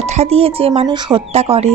কথা দিয়ে যে মানুষ হত্যা করে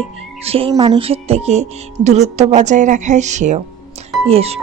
সেই মানুষের থেকে দূরত্ব বজায় রাখাই শ্রেয়।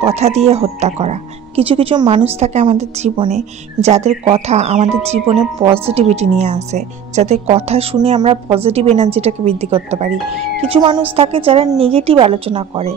কথা দিয়ে হত্যা করা। কিছু কিছু মানুষ থাকে আমাদের জীবনে, যাদের কথা আমাদের জীবনে পজিটিভিটি নিয়ে আসে, যাদের কথা শুনে আমরা পজিটিভ এনার্জিটাকে বৃদ্ধি করতে পারি। কিছু মানুষ থাকে যারা নেগেটিভ আলোচনা করে,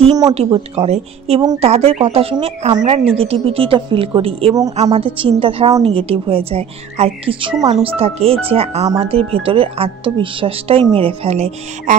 ডিমোটিভেট করে, এবং তাদের কথা শুনে আমরা নেগেটিভিটিটা ফিল করি এবং আমাদের চিন্তাধারাও নেগেটিভ হয়ে যায়। আর কিছু মানুষ থাকে যে আমাদের ভেতরের আত্মবিশ্বাসটাই মেরে ফেলে,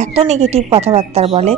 এত নেগেটিভ কথাবার্তা বলে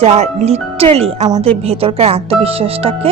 যা লিটারালি আমাদের ভেতরকার আত্মবিশ্বাসটাকে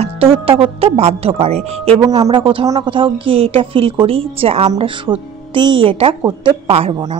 আত্মহত্যা করতে বাধ্য করে, এবং আমরা কোথাও না কোথাও গিয়ে এটা ফিল করি যে আমরা সত্যিই এটা করতে পারবো না।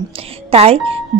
তাই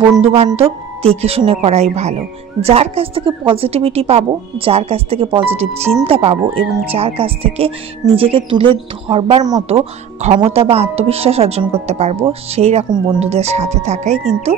বন্ধুবান্ধব দেখে শুনে করাই ভালো। যার কাছ থেকে পজিটিভিটি পাবো, যার কাছ থেকে পজিটিভ চিন্তা পাবো এবং যার কাছ থেকে নিজেকে তুলে ধরবার মতো ক্ষমতা বা আত্মবিশ্বাস অর্জন করতে পারবো, সেই রকম বন্ধুদের সাথে থাকাই কিন্তু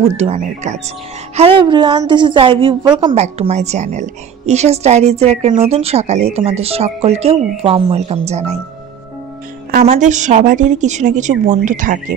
বুদ্ধিমানের কাজ। Hello everyone, this is Ivy. Welcome back to my channel. Isha's ডায়েরিজের একটা নতুন সকালে তোমাদের সকলকে ওয়ার্ম ওয়েলকাম জানাই। আমাদের সবারই কিছু না কিছু বন্ধু থাকে,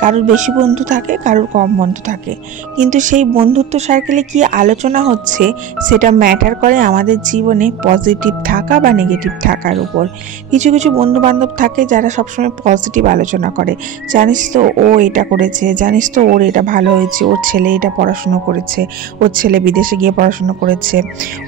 কারোর বেশি বন্ধু থাকে, কারোর কম বন্ধু থাকে, কিন্তু সেই বন্ধুত্ব সার্কেলে কি আলোচনা হচ্ছে সেটা ম্যাটার করে আমাদের জীবনে পজিটিভ থাকা বা নেগেটিভ থাকার উপর। কিছু কিছু বন্ধু বান্ধব থাকে যারা সবসময় পজিটিভ আলোচনা করে, জানিস তো ও এটা করেছে, জানিস তো ওর এটা ভালো হয়েছে, ওর ছেলে এটা পড়াশুনো করেছে, ওর ছেলে বিদেশে গিয়ে পড়াশুনো করেছে,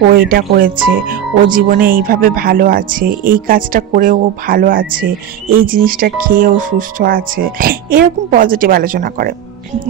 ও এটা করেছে, ও জীবনে এইভাবে ভালো আছে, এই কাজটা করে ও ভালো আছে, এই জিনিসটা খেয়ে ও সুস্থ আছে, এরকম পজিটিভ আলোচনা করে।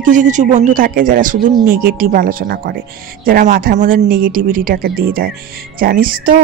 কিছু কিছু বন্ধু থাকে যারা শুধু নেগেটিভ আলোচনা করে, যারা মাথার মধ্যে নেগেটিভিটিটাকে দিয়ে দেয়, জানিস তো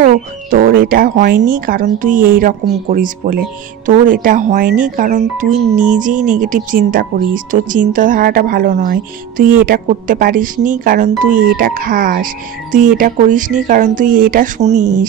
তোর এটা হয়নি কারণ তুই এই রকম করিস বলে, তোর এটা হয়নি কারণ তুই নিজেই নেগেটিভ চিন্তা করিস, তোর চিন্তাধারাটা ভালো নয়, তুই এটা করতে পারিস নি কারণ তুই এটা খাস, তুই এটা করিস নি কারণ তুই এটা শুনিস,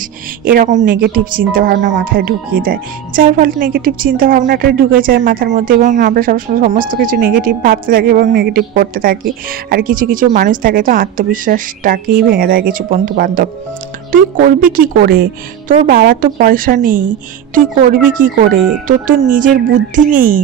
এরকম নেগেটিভ চিন্তাভাবনা মাথায় ঢুকিয়ে দেয়, যার ফলে নেগেটিভ চিন্তাভাবনাটা ঢুকে যায় মাথার মধ্যে এবং আমরা সবসময় সমস্ত কিছু নেগেটিভ ভাবতে থাকি এবং নেগেটিভ করতে থাকি। আর কিছু কিছু মানুষ থাকে তো আত্মবিশ্বাসটাকেই ভেঙে দেয় কিছু বন্ধু বান্ধব। তুই করবি কি করে, তোর বাবার তো পয়সা নেই, তুই করবি কি করে, তোর তো নিজের বুদ্ধি নেই,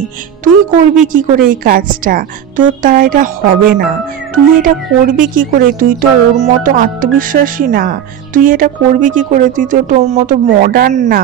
তুই করবি কি করে এই কাজটা, তোর দ্বারা এটা হবে না, তুই এটা করবি কি করে, তুই তো ওর মতো আত্মবিশ্বাসী না, তুই এটা করবি কি করে, তুই তো তোর মতো মডার্ন না,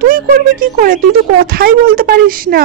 তুই করবি কি করে, তুই তো কথাই বলতে পারিস না,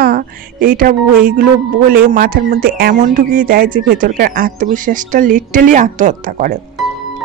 এইগুলো বলে মাথার মধ্যে এমন ঢুকিয়ে দেয় যে ভেতরকার আত্মবিশ্বাসটা লিটারালি আত্মহত্যা করে।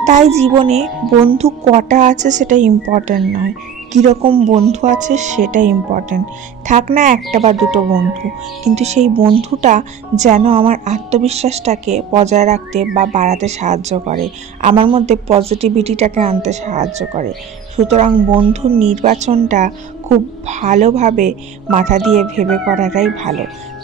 তাই জীবনে বন্ধু কটা আছে সেটা ইম্পর্টেন্ট নয়, কীরকম বন্ধু আছে সেটা ইম্পর্টেন্ট। থাক না একটা বা দুটো বন্ধু, কিন্তু সেই বন্ধুটা যেন আমার আত্মবিশ্বাসটাকে বজায় রাখতে বা বাড়াতে সাহায্য করে, আমার মধ্যে পজিটিভিটিটাকে আনতে সাহায্য করে। সুতরাং বন্ধুর নির্বাচনটা খুব ভালোভাবে মাথা দিয়ে ভেবে করাটাই ভালো,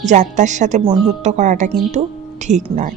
যার তার সাথে বন্ধুত্ব করাটা কিন্তু ঠিক নয়।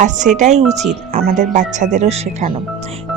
আর সেটাই উচিত আমাদের বাচ্চাদেরও শেখানো,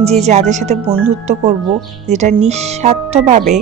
যে যাদের সাথে বন্ধুত্ব করব যেটা নিঃস্বার্থভাবে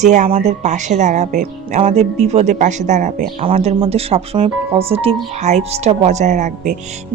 যে আমাদের পাশে দাঁড়াবে, আমাদের বিপদে পাশে দাঁড়াবে, আমাদের মধ্যে সবসময় পজিটিভ ভাইবসটা বজায় রাখবে,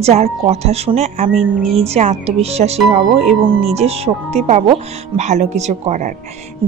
যার কথা শুনে আমি নিজে আত্মবিশ্বাসী হব এবং নিজের শক্তি পাবো ভালো কিছু করার।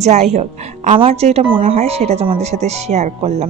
যাই হোক, আমার যেটা মনে হয় সেটা তোমাদের সাথে শেয়ার করলাম।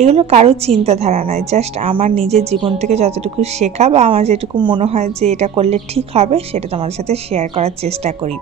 এগুলো কারোর চিন্তাধারা নয়, জাস্ট আমার নিজের জীবন থেকে যতটুকু শেখা বা আমার যেটুকু মনে হয় যে এটা করলে ঠিক হবে সেটা তোমাদের সাথে শেয়ার করার চেষ্টা করি।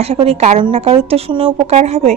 আশা করি কারোর না কারোর তো শুনে উপকার হবে।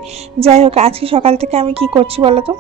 যাই হোক, আজকে সকাল থেকে আমি কি করছি বলো তো,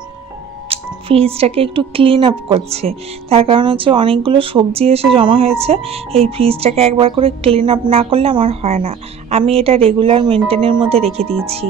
ফ্রিজটাকে একটু ক্লিন আপ করছে। তার কারণ হচ্ছে অনেকগুলো সবজি এসে জমা হয়েছে, এই ফ্রিজটাকে একবার করে ক্লিন আপ না করলে আমার হয় না। আমি এটা রেগুলার মেনটেনের মধ্যে রেখে দিয়েছি।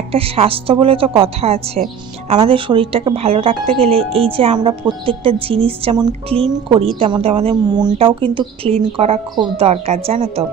একটা স্বাস্থ্য বলে তো কথা আছে, আমাদের শরীরটাকে ভালো রাখতে গেলে এই যে আমরা প্রত্যেকটা জিনিস যেমন ক্লিন করি তেমন আমাদের মনটাও কিন্তু ক্লিন করা খুব দরকার, জানো তো।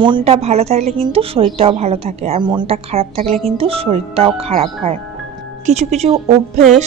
মনটা ভালো থাকলে কিন্তু শরীরটাও ভালো থাকে, আর মনটা খারাপ থাকলে কিন্তু শরীরটাও খারাপ হয়। কিছু কিছু অভ্যেস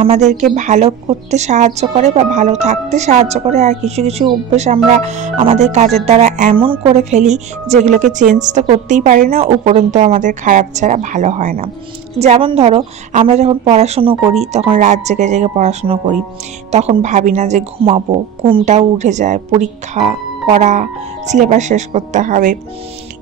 আমাদেরকে ভালো করতে সাহায্য করে বা ভালো থাকতে সাহায্য করে, আর কিছু কিছু অভ্যেস আমরা আমাদের কাজের দ্বারা এমন করে ফেলি যেগুলোকে চেঞ্জ তো করতেই পারি না, উপরন্তু আমাদের খারাপ ছাড়া ভালো হয় না। যেমন ধরো, আমরা যখন পড়াশুনো করি তখন রাত জেগে জেগে পড়াশুনো করি, তখন ভাবি না যে ঘুমাবো, ঘুমটাও উঠে যায়, পরীক্ষা, পড়া, সিলেবাস শেষ করতে হবে,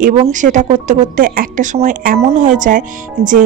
এবং সেটা করতে করতে একটা সময় এমন হয়ে যায় যে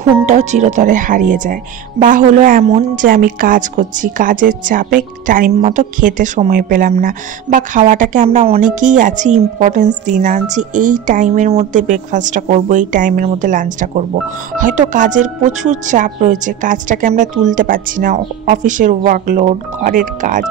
ঘুমটাও চিরতরে হারিয়ে যায়। বা হলো এমন যে আমি কাজ করছি, কাজের চাপে টাইম মতো খেতে সময় পেলাম না, বা খাওয়াটাকে আমরা অনেকেই আছি ইম্পর্টেন্স দিই না যে এই টাইমের মধ্যে ব্রেকফাস্টটা করব, এই টাইমের মধ্যে লাঞ্চটা করব। হয়তো কাজের প্রচুর চাপ রয়েছে, কাজটাকে আমরা তুলতে পারছি না, অফিসের ওয়ার্কলোড, ঘরের কাজ,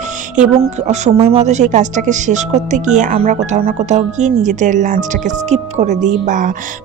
এবং সময় মতো সেই কাজটাকে শেষ করতে গিয়ে আমরা কোথাও না কোথাও গিয়ে নিজেদের লাঞ্চটাকে স্কিপ করে দিই, বা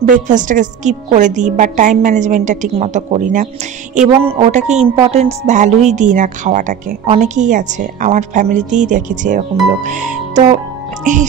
ব্রেকফাস্টটাকে স্কিপ করে দিই, বা টাইম ম্যানেজমেন্টটা ঠিক মতো করি না, এবং ওটাকে ইম্পর্টেন্স ভ্যালুই দিই না খাওয়াটাকে। অনেকেই আছে, আমার ফ্যামিলিতেই দেখেছি এরকম লোক। তো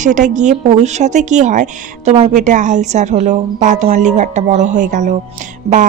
সেটা গিয়ে ভবিষ্যতে কি হয়, তোমার পেটে আলসার হলো, বা তোমার লিভারটা বড় হয়ে গেল, বা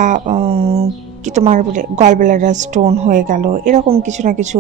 কি তোমার গল ব্লাডার স্টোন হয়ে গেল, এরকম কিছু না কিছু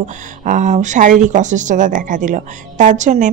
শারীরিক অসুস্থতা দেখা দিল। তার জন্যে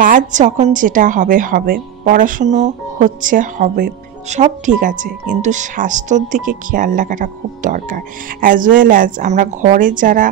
কাজ যখন যেটা হবে হবে, পড়াশুনো হচ্ছে হবে, সব ঠিক আছে, কিন্তু স্বাস্থ্যর দিকে খেয়াল রাখাটা খুব দরকার। অ্যাজ ওয়েল অ্যাজ আমরা ঘরে যারা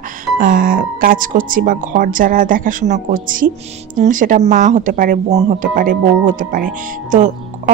কাজ করছি বা ঘর যারা দেখাশোনা করছি, সেটা মা হতে পারে, বোন হতে পারে, বউ হতে পারে, তো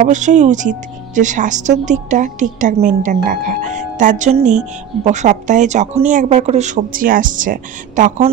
অবশ্যই উচিত যে স্বাস্থ্যর দিকটা ঠিকঠাক মেনটেন রাখা। তার জন্যেই সপ্তাহে যখনই একবার করে সবজি আসছে, তখন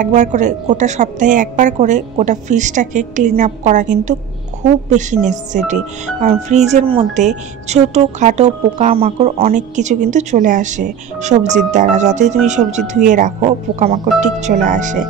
একবার করে গোটা সপ্তাহে একবার করে গোটা ফ্রিজটাকে ক্লিন আপ করা কিন্তু খুব বেশি নেসেসিটি। কারণ ফ্রিজের মধ্যে ছোটো খাটো পোকামাকড় অনেক কিছু কিন্তু চলে আসে সবজির দ্বারা। যতই তুমি সবজি ধুয়ে রাখো, পোকামাকড় ঠিক চলে আসে,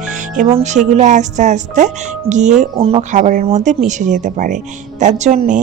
এবং সেগুলো আস্তে আস্তে গিয়ে অন্য খাবারের মধ্যে মিশে যেতে পারে। তার জন্যে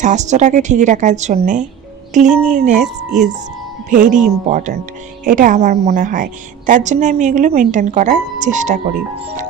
স্বাস্থ্যটাকে ঠিক রাখার জন্যে ক্লিনলিনেস ইজ ভেরি ইম্পর্ট্যান্ট, এটা আমার মনে হয়। তার জন্য আমি এগুলো মেনটেন করার চেষ্টা করি।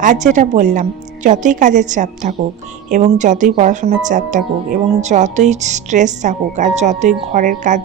আর যেটা বললাম, যতই কাজের চাপ থাকুক, এবং যতই পড়াশোনার চাপ থাকুক, এবং যতই স্ট্রেস থাকুক, আর যতই ঘরের কাজ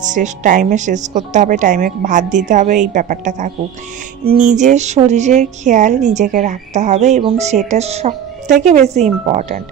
টাইমে শেষ করতে হবে, টাইমে ভাত দিতে হবে, এই ব্যাপারটা থাকুক, নিজের শরীরের খেয়াল নিজেকে রাখতে হবে, এবং সেটা সব থেকে বেশি ইম্পর্ট্যান্ট।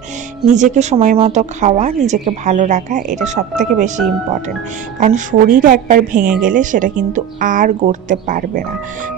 নিজেকে সময় মতো খাওয়া, নিজেকে ভালো রাখা, এটা সব থেকে বেশি ইম্পর্ট্যান্ট। কারণ শরীর একবার ভেঙে গেলে সেটা কিন্তু আর গড়তে পারবে না।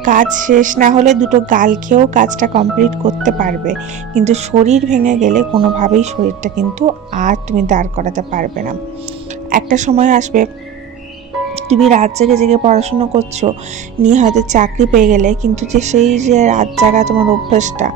কাজ শেষ না হলে দুটো গাল খেয়েও কাজটা কমপ্লিট করতে পারবে, কিন্তু শরীর ভেঙে গেলে কোনোভাবেই শরীরটা কিন্তু আর তুমি দাঁড় করাতে পারবে না। একটা সময় আসবে তুমি রাত জেগে জেগে পড়াশুনো করছো, নিয়ে হয়তো চাকরি পেয়ে গেলে, কিন্তু সেই যে রাত জাগা তোমার অভ্যেসটা,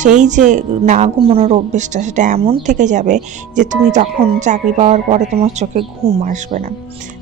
সেই যে না ঘুমানোর অভ্যেসটা, সেটা এমন থেকে যাবে যে তুমি তখন চাকরি পাওয়ার পরে তোমার চোখে ঘুম আসবে না।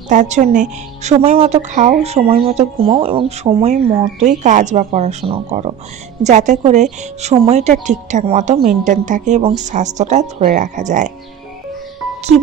তার জন্যে সময় মতো খাও, সময় মতো ঘুমাও, এবং সময় মতোই কাজ বা পড়াশুনো করো, যাতে করে সময়টা ঠিকঠাক মতো মেনটেন থাকে এবং স্বাস্থ্যটা ধরে রাখা যায়। কি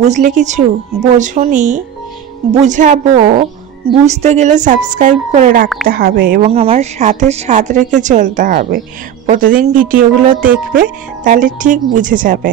বুঝলে কিছু বোঝোনি? বুঝাবো। বুঝতে গেলে সাবস্ক্রাইব করে রাখতে হবে, এবং আমার সাথে রেখে চলতে হবে। প্রতিদিন ভিডিওগুলো দেখবে, তাহলে ঠিক বুঝে যাবে।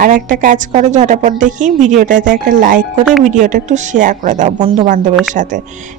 আর একটা কাজ করো, ঝটাপট দেখি ভিডিওটাতে একটা লাইক করে ভিডিওটা একটু শেয়ার করে দাও বন্ধু বান্ধবের সাথে।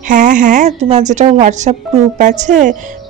হ্যাঁ, তোমার যেটা হোয়াটসঅ্যাপ গ্রুপ আছে,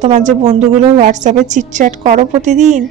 তোমার যে বন্ধুগুলো হোয়াটসঅ্যাপে চিটচ্যাট করো প্রতিদিন,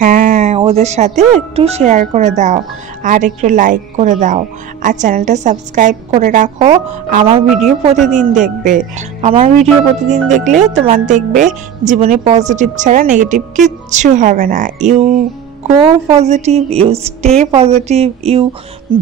হ্যাঁ, ওদের সাথে একটু শেয়ার করে দাও, আর একটু লাইক করে দাও, আর চ্যানেলটা সাবস্ক্রাইব করে রাখো। আমার ভিডিও প্রতিদিন দেখবে। আমার ভিডিও প্রতিদিন দেখলে তোমার দেখবে জীবনে পজিটিভ ছাড়া নেগেটিভ কিচ্ছু হবে না। You go positive, you stay positive, you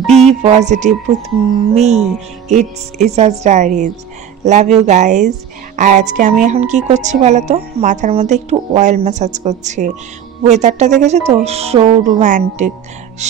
be positive with me. It's Isa's Diaries. Love you guys. আর আজকে আমি এখন কি করছি বলো তো, মাথার মধ্যে একটু অয়েল ম্যাসাজ করছি। ওয়েদারটা দেখেছো তো, so romantic,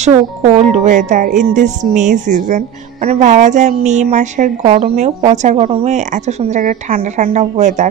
so cold weather in this may season. মানে ভাবা যায় মে মাসের গরমেও, পচা গরমে এত সুন্দর একটা ঠান্ডা ঠান্ডা ওয়েদার।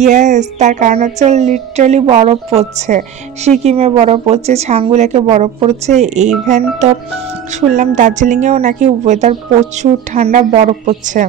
ইয়েস, তার কারণ হচ্ছে লিটারালি বরফ পড়ছে, সিকিমে বরফ পড়ছে, ছাঙ্গুলেকে বরফ পড়ছে, ইভেন তো শুনলাম দার্জিলিংয়েও নাকি ওয়েদার প্রচুর ঠান্ডা, বরফ পড়ছে।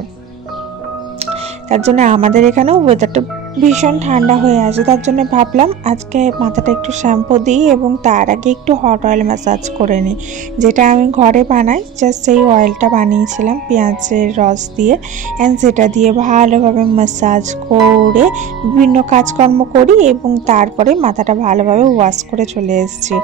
তার জন্য আমাদের এখানেও ওয়েদারটা ভীষণ ঠান্ডা হয়ে আছে। তার জন্য ভাবলাম আজকে মাথাটা একটু শ্যাম্পু দিই, এবং তার আগে একটু হট অয়েল ম্যাসাজ করে নিই, যেটা আমি ঘরে বানাই। জাস্ট সেই অয়েলটা বানিয়েছিলাম পেঁয়াজের রস দিয়ে, অ্যান্ড সেটা দিয়ে ভালোভাবে ম্যাসাজ করে বিভিন্ন কাজকর্ম করি, এবং তারপরে মাথাটা ভালোভাবে ওয়াশ করে চলে এসেছি।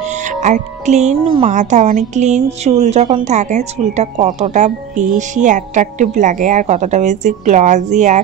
আর ক্লিন মাথা, মানে ক্লিন চুল যখন থাকে, চুলটা কতটা বেশি অ্যাট্রাকটিভ লাগে, আর কতটা বেশি গ্লসি আর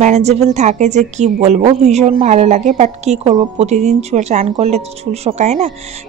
ম্যানেজেবল থাকে যে কি বলবো, ভীষণ ভালো লাগে। বাট কি করব, প্রতিদিন চুল চান করলে তো চুল শোকায় না,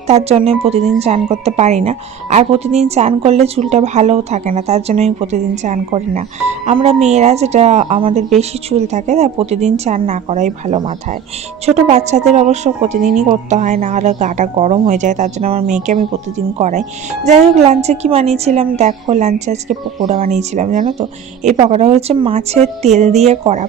তার জন্য প্রতিদিন চান করতে পারি না। আর প্রতিদিন চান করলে চুলটা ভালোও থাকে না, তার জন্য আমি প্রতিদিন চান করি না। আমরা মেয়েরা যেটা আমাদের বেশি চুল থাকে, তাই প্রতিদিন চান না করাই ভালো মাথায়। ছোট বাচ্চাদের অবশ্য প্রতিদিনই করতে হয়, না হলে গাটা গরম হয়ে যায়, তার জন্য আমার মেয়েকে আমি প্রতিদিন করাই। যাই হোক, লাঞ্চে কি বানিয়েছিলাম দেখো, লাঞ্চে আজকে পকোড়া বানিয়েছিলাম, জানো তো। এই পকোড়া হচ্ছে মাছের তেল দিয়ে করা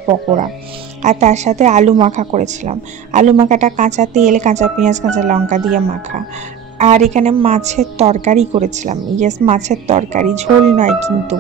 পকোড়া, আর তার সাথে আলু মাখা করেছিলাম। আলু মাখাটা কাঁচা তেল, কাঁচা পেঁয়াজ, কাঁচা লঙ্কা দিয়ে মাখা। আর এখানে মাছের তরকারি করেছিলাম, ইয়েস মাছের তরকারি, ঝোল নয় কিন্তু।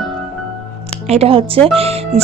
এটা হচ্ছে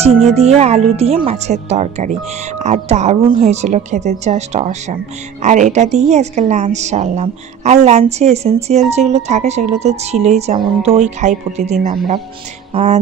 ঝিঙে দিয়ে আলু দিয়ে মাছের তরকারি, আর দারুণ হয়েছিল খেতে, জাস্ট অসাম। আর এটা দিয়ে আজকে লাঞ্চ সারলাম। আর লাঞ্চে এসেন্সিয়াল যেগুলো থাকে সেগুলো তো ছিলই, যেমন দই খাই প্রতিদিন আমরা।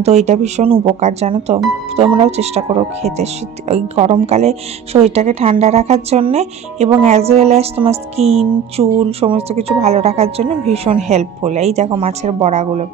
দইটা ভীষণ উপকার, জানো তো। তোমরাও চেষ্টা করো খেতে, ওই গরমকালে শরীরটাকে ঠান্ডা রাখার জন্যে, এবং অ্যাজ ওয়েল অ্যাজ তোমার স্কিন, চুল সমস্ত কিছু ভালো রাখার জন্য ভীষণ হেল্পফুল। এই দেখো মাছের বড়াগুলো,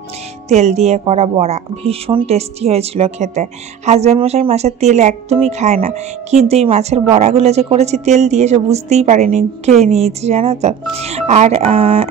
তেল দিয়ে করা বড়া, ভীষণ টেস্টি হয়েছিল খেতে। হাজব্যান্ড মশাই মাছের তেল একদমই খায় না, কিন্তু এই মাছের বড়াগুলো যে করেছি তেল দিয়ে, সে বুঝতেই পারেনি, খেয়ে নিয়েছি, জানো তো। আর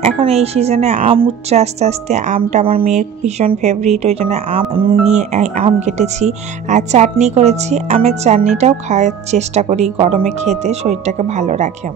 এখন এই সিজনে আম উঠছে আস্তে আস্তে, আমটা আমার মেয়ের ভীষণ ফেভারিট, ওই জন্য আম নিয়ে আম কেটেছি আর চাটনি করেছি। আমের চাটনিটাও খাওয়ার চেষ্টা করি গরমে খেতে, শরীরটাকে ভালো রাখে।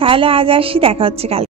তাহলে আজ আসি, দেখা হচ্ছে কাল।